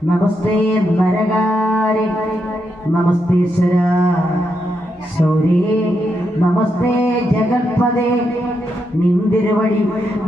നമസ്തേ നരകാരി നമസ്തേശ്വര ശൗര്യേ നമസ്തേ ജഗത്പദേ നിന്തിരുവടി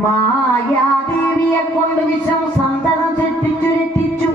മായാദേവിയെ കൊണ്ട് വിഷം സന്തതം രക്ഷിച്ചു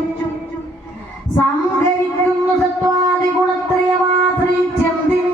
സംഹരിക്കുന്നു സത്വാദി ഗുണത്രയമാശ്രയിച്ചെന്തിന്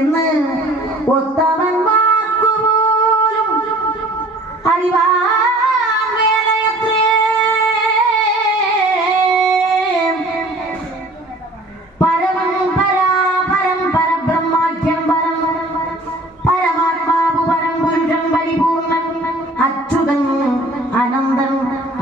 എന്ന് ഉത്തമന്മാർക്കു പോലും അറിവാ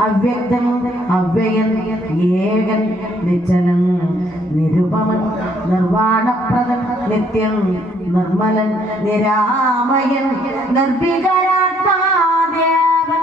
അവ്യക്തൻ അവ്യയൻ ഏകൻ നിശ്ചലൻ നിരുപമൻ നിർവാണപ്രദൻ നിത്യൻ നിർമ്മലൻ നിരാമയൻ നിർവികാരാത്മാദേവൻ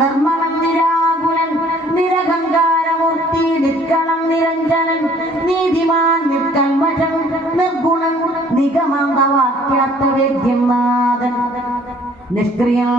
നിർമ്മലൻ നിരാകുലൻ നിരഹങ്കാരമൂർത്തി നിഷ്കളം നിരഞ്ജനൻ നീതിമാൻ നിഷ്കൽമഷൻ നിർഗുണൻ നിഗമാന്തവാക്യാർത്ഥവേദ്യം നാഥൻ നിഷ്ക്രിയൻ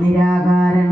നിരാകാരൻ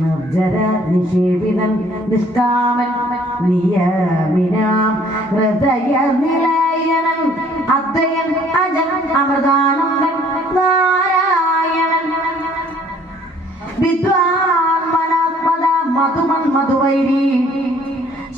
നിർജര നിഷേവിതൻ നിഷ്കാമൻ നിയമിനാം ഹൃദയ നിലയനൻ അദ്വയൻ അജൻ അമൃതാനന്ദൻ നാരായണൻ വിദ്വാൻ മനാത്മത മധുമൻ മധുവൈരി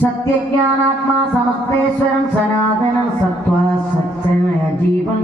സത്യജ്ഞാനാത്മാ സമസ്തേശ്വരൻ സനാതനൻ സത്വ സജ്ജനജീവൻ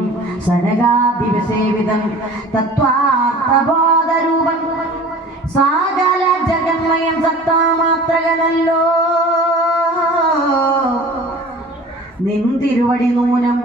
സനകാദിവസേവിതൻ തത്വാർത്ഥബോധരൂപൻ സാകല ജഗന്മയം സത്താമാത്രകനല്ലോ നിന്തിരുവടി നൂനം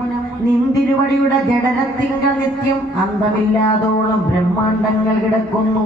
നിന്തിരുവടിയുടെ ജഡരത്തിങ്കൾ നിത്യം അന്തമില്ലാതോളം ബ്രഹ്മാണ്ടങ്ങൾ കിടക്കുന്നു.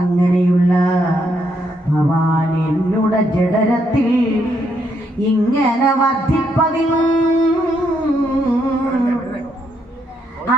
അങ്ങനെയുള്ള ഭവാൻ എന്നുടെ ജഡരത്തിൽ ഇങ്ങനെ വർദ്ധിപ്പതിൽ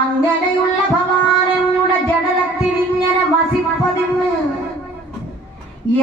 അങ്ങനെയുള്ള ഭവാൻ എന്നുടെ ജഡരത്തിൽ ഇങ്ങനെ വസിപ്പതിന്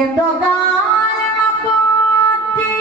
എന്തോ കാരണം പോറ്റി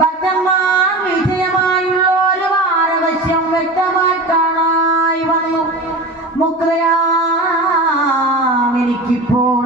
ഭക്തന്മാർ വിജയമായുള്ള ഒരു വാരവശ്യം വ്യക്തമായി കാണായി വന്നു. മുക്തയാമെനിക്കിപ്പോൾ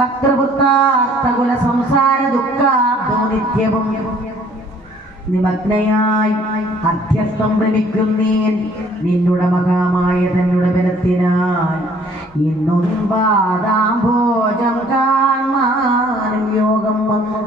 ഭക്തൃപുത്രാർത്ഥകുല സംസാര ദുഃഖാബ്ദോ നിത്യവും നിമഗ്നയായി അധ്യസ്ഥം ഭ്രമിക്കുന്നേൻ നിന്നുടെ മഹാമായ തന്നുടെ ബലത്തിനാൽ ഇന്നും പാദാംഭോജം കാണാനും യോഗം വന്നു.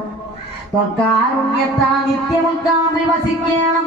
ത്വക്കാരുണ്യത്താ നിത്യമുൽക്കാമ്പിൽ വസിക്കണം.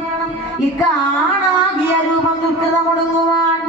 ഇക്കാണാകിയ രൂപം ദുഃഖിതമൊടുങ്ങുവാൻ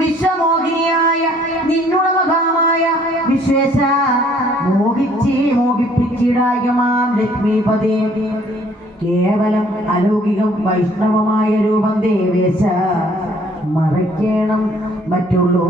വിശ്വമോഹിനിയായ നിന്നുടെ മഹാമായ വിശ്വേശ മോഹിപ്പിച്ചിടായമാം ലക്ഷ്മീപദേ കേവലം അലൗകികം വൈഷ്ണവമായ രൂപം ദേവേശ മറയ്ക്കണം. മറ്റുള്ളൂ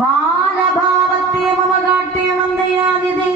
ബാലഭാവത്തെ മമ കാട്ടണം ദയാനിധി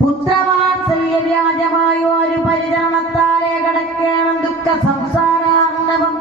പുത്രവാത്സല്യ വ്യാജമായ ഒരു പരിചരണത്താലെ കടക്കണം ദുഃഖ സംസാരാർണവം.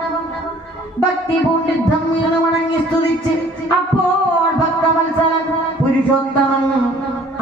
ഭക്തി പൂണ്ടിദ്ധം വീണ് വണങ്ങി സ്തുതിച്ച് അപ്പോൾ ഭക്തവത്സലൻ പുരുഷോത്തമൻ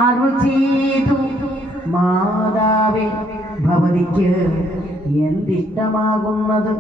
അരുൾ ചെയ്തു, മാതാവേ ഭവതിക്ക് എന്തിഷ്ടമാകുന്നത്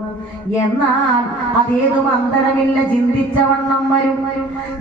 എന്നാൽ അതേതും അന്തരമില്ല ചിന്തിച്ചവണ്ണം വരും.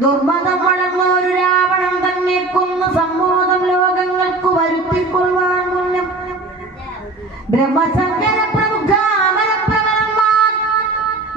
ദുർമതം വളർന്ന ഒരു രാവണൻ തന്നെ കൊന്ന് സമ്മോദം ലോകങ്ങൾക്ക് വരുത്തിക്കൊള്ളുവാൻ മുന്നം ബ്രഹ്മശങ്കര പ്രമുഖ അമരപ്രവരന്മാർ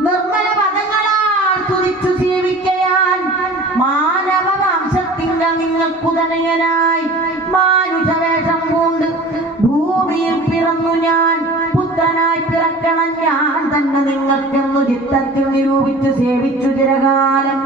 നിർമ്മല പദങ്ങളാൽ തുതിച്ചു സേവിക്കയാൽ മാനവ വംശത്തിങ്കൾ നിങ്ങൾക്കുതനയനായി മാനുഷവേഷം കൊണ്ട് ഭൂമിയിൽ പിറന്നു ഞാൻ പുത്രനായി പിറക്കണം ഞാൻ തന്നെ നിങ്ങൾക്കെന്നു ചിത്തത്തിൽ നിരൂപിച്ചു സേവിച്ചു ചിരകാലം.